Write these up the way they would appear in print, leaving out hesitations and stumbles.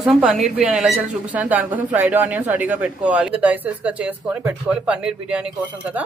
కోసం పన్నీర్ బిర్యానీ ఎలా చేయాలో చూపిస్తాను. దానికోసం ఫ్రైడ్ ఆనియన్స్ రెడీగా పెట్టుకోవాలి. డైసెస్ గా చేసుకొని పెట్టుకోవాలి. పన్నీర్ బిర్యానీ కోసం కదా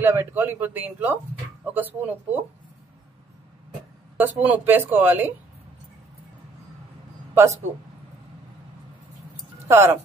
ఇలా పెట్టుకోవాలి. ఇప్పుడు దీంట్లో ఒక స్పూన్ ఉప్పు వేసుకోవాలి. పసుపు, కారం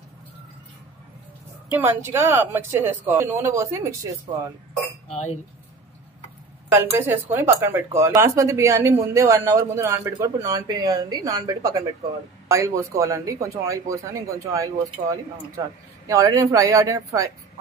మంచిగా మిక్స్ చేసేసుకోవాలి. నూనె పోసి మిక్స్ చేసుకోవాలి. ఆయిల్ కలిపేసేసుకొని పక్కన పెట్టుకోవాలి. బాస్మతి బియ్యాన్ని ముందే 1 అవర్ ముందు నానబెట్టుకోవాలి. ఇప్పుడు నానబెట్టి పక్కన పెట్టుకోవాలి. ఆయిల్ పోసుకోవాలండి. కొంచెం ఆయిల్ పోసాను, ఇంకొంచెం ఆయిల్ పోసుకోవాలి. చాలు. ఆల్రెడీ నేను ఫ్రై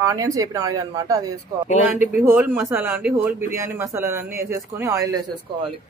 ఆనియన్స్ వేపిన ఆయిల్ అనమాట, అది వేసుకోవాలి. ఇలాంటి హోల్ మసాలా అండి, హోల్ బిర్యానీ మసాలాలన్నీ వేసేసుకొని ఆయిల్ వేసేసుకోవాలి.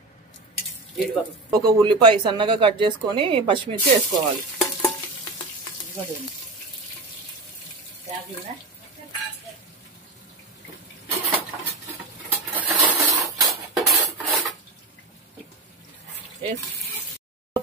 ఒక ఉల్లిపాయ సన్నగా కట్ చేసుకొని పచ్చిమిర్చి వేసుకోవాలి.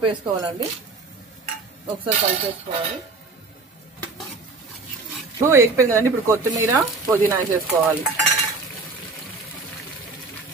వేసుకోవాలండి. ఒకసారి కలిపేసుకోవాలి. ఇప్పుడు వేగిపోయింది కదండి. ఇప్పుడు కొత్తిమీర, పుదీనా వేసేసుకోవాలి.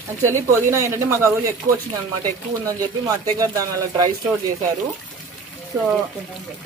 యాక్చువల్లీ పుదీనా ఏంటంటే మాకు ఆ రోజు ఎక్కువ వచ్చింది అనమాట. ఎక్కువ ఉందని చెప్పి మా అత్తయ్య గారు దాని అలా డ్రై స్టోర్ చేశారు. సో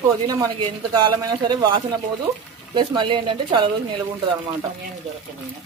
పుదీనా మనకి ఎంత కాలమైనా సరే వాసన పోదు, ప్లస్ మళ్ళీ ఏంటంటే చాలా రోజులు నిలవ ఉంటుంది అనమాట.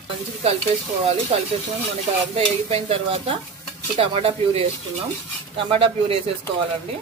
మంచిగా కలిపేసుకోవాలి. కలిపేసుకొని మనకి అంతా వేగిపోయిన తర్వాత టమాటా ప్యూరీ వేసుకున్నాం. టమాటా ప్యూరీ వేసేసుకోవాలండి.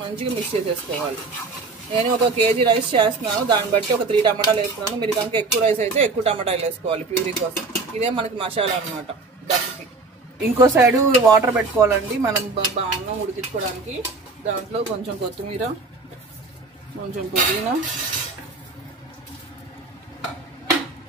మంచిగా మిక్స్ చేసేసుకోవాలి. నేను 1 కేజీ రైస్ చేస్తున్నాను, దాన్ని బట్టి ఒక 3 టమాటాలు వేసుకున్నాను. మీరు కనుక ఎక్కువ రైస్ అయితే ఎక్కువ టమాటాలు వేసుకోవాలి ప్యూరీ కోసం. ఇదే మనకి మసాలా అనమాట దమ్ముకి. ఇంకో సైడ్ వాటర్ పెట్టుకోవాలండి మనం అన్నం ఉడికించుకోవడానికి. దాంట్లో కొంచెం కొత్తిమీర, కొంచెం పుదీనా,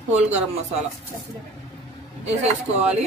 హోల్ గరం మసాలా వేసేసుకోవాలి.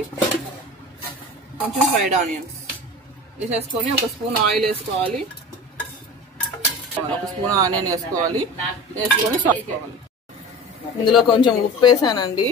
కొంచెం ఫ్రైడ్ ఆనియన్స్ వేసేసుకొని ఒక స్పూన్ ఆయిల్ వేసుకోవాలి. ఒక స్పూన్ ఆనియన్ వేసుకోవాలి. వేసుకొని వేసుకోవాలి. ఇందులో కొంచెం ఉప్పు వేసానండి,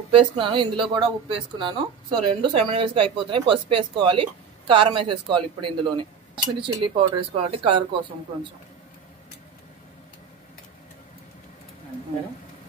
ఉప్పు వేసుకున్నాను. ఇందులో కూడా ఉప్పు వేసుకున్నాను. సో 2 సైమల్టేనియస్గా అయిపోతున్నాయి. పసుపు వేసుకోవాలి, కారం వేసేసుకోవాలి. ఇప్పుడు ఇందులోనే కాశ్మీరీ చిల్లీ పౌడర్ వేసుకోవాలి కలర్ కోసం. కొంచెం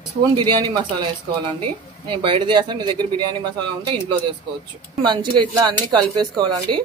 స్పూన్ బిర్యానీ మసాలా వేసుకోవాలండి. నేను బయట చేస్తాను, మీ దగ్గర బిర్యానీ మసాలా ఉంటే ఇంట్లో చేసుకోవచ్చు. మంచిగా ఇట్లా అన్ని కలిపేసుకోవాలండి.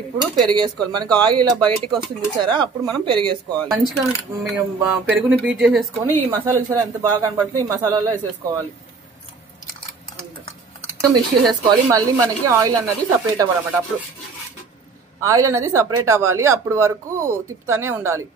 ఇప్పుడు పెరిగేసుకోవాలి. మనకి ఆయిల్ ఇలా బయటికి వస్తుంది చూసారా, అప్పుడు మనం పెరిగేసుకోవాలి. మంచిగా పెరుగుని బీట్ చేసేసుకొని ఈ మసాలా చూసారా ఎంత బాగా కనబడుతుంది, ఈ మసాలాలో వేసేసుకోవాలి. మిక్స్ చేసేసుకోవాలి. మళ్ళీ మనకి ఆయిల్ అన్నది సపరేట్ అవ్వాలన్నమాట. అప్పుడు ఆయిల్ అనేది సపరేట్ అవ్వాలి. అప్పుడు వరకు తిప్పుతానే ఉండాలి.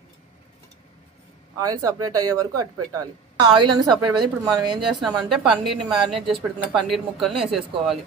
ఆయిల్ సపరేట్ అయ్యే వరకు అటు పెట్టాలి. ఆయిల్ అనేది సపరేట్ అయ్యింది. ఇప్పుడు మనం ఏం చేస్తున్నామంటే పన్నీర్ని మ్యారినేట్ చేసి పెట్టుకున్న పన్నీర్ ముక్కల్ని వేసేసుకోవాలి.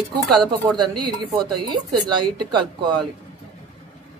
ఎక్కువ కదపకూడదండి, ఇరిగిపోతాయి. లైట్ కలుపుకోవాలి.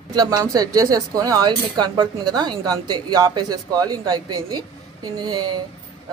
ఇట్లా మనం సెట్ చేసేసుకొని ఆయిల్ మీకు కనపడుతుంది కదా, ఇంకా అంతే ఆపేసేసుకోవాలి. ఇంకా అయిపోయింది. దీన్ని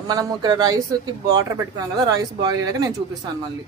మనము ఇక్కడ రైస్కి వాటర్ పెట్టుకున్నాం కదా, రైస్ బాయిల్ అయ్యాక నేను చూపిస్తాను. మళ్ళీ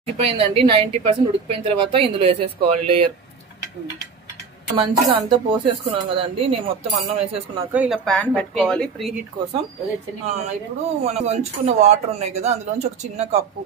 ఉడికిపోయిందండి. 90% ఉడికిపోయిన తర్వాత ఇందులో వేసేసుకోవాలి లేయర్. మంచిగా అంతా పోసేసుకున్నాం కదండి. నేను మొత్తం అన్నం వేసేసుకున్నాక ఇలా ప్యాన్ పెట్టుకోవాలి ప్రీ హీట్ కోసం. ఇప్పుడు మనం వంచుకున్న వాటర్ ఉన్నాయి కదా, అందులోంచి ఒక చిన్న కప్పు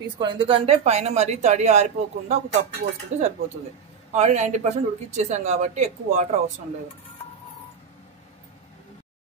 తీసుకోవాలి. ఎందుకంటే పైన మరీ తడి ఆరిపోకుండా ఒక కప్పు పోసుకుంటే సరిపోతుంది. ఆల్రెడీ 90% ఉడికిచ్చేసాం కాబట్టి ఎక్కువ వాటర్ అవసరం లేదు.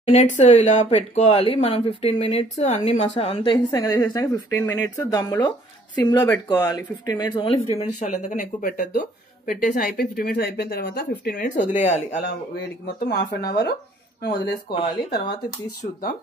మినిట్స్ ఇలా పెట్టుకోవాలి మనం. 15 మినిట్స్ అన్ని మసాలా అంతా వేసేసాం కదా, వేసేసాక 15 మినిట్స్ దమ్ములో సిమ్లో పెట్టుకోవాలి. 15 మినిట్స్, ఓన్లీ 15 మినిట్స్ చాలు, ఎందుకని ఎక్కువ పెట్టద్దు. పెట్టేసి 15 మినిట్స్ అయిపోయిన తర్వాత 15 మినిట్స్ వదిలేయాలి. అలా వేడికి మొత్తం ½ అన్ అవర్ మనం వదిలేసుకోవాలి. తర్వాత తీసి చూద్దాం.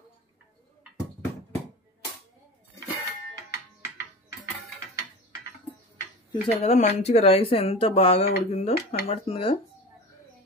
చూసారు కదా మంచిగా రైస్ ఎంత బాగా ఉడికిందో కనబడుతుంది కదా,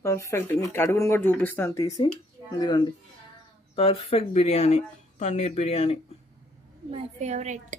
పర్ఫెక్ట్. మీకు అడుగును కూడా చూపిస్తాను తీసి. ఇదిగోండి perfect biryani, paneer biryani. My favourite.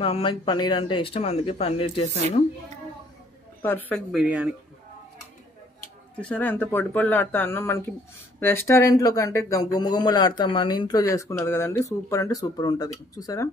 మా అమ్మాయికి పన్నీర్ అంటే ఇష్టం, అందుకే పన్నీర్ చేశాను. పర్ఫెక్ట్ బిర్యానీ. చూసారా ఎంత పొడి పొడిలు ఆడుతా అన్నం. మనకి రెస్టారెంట్లో కంటే గుమ్మగుమ్మలు ఆడతాం, మన ఇంట్లో చేసుకున్నది కదండి. సూపర్ అంటే సూపర్ ఉంటుంది. చూసారా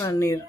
పన్నీర్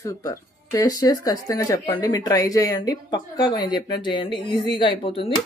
సూపర్. టేస్ట్ చేసి ఖచ్చితంగా చెప్పండి. మీరు ట్రై చేయండి, పక్కా నేను చెప్పినట్టు చేయండి. ఈజీగా అయిపోతుంది,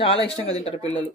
చాలా ఇష్టంగా తింటారు పిల్లలు.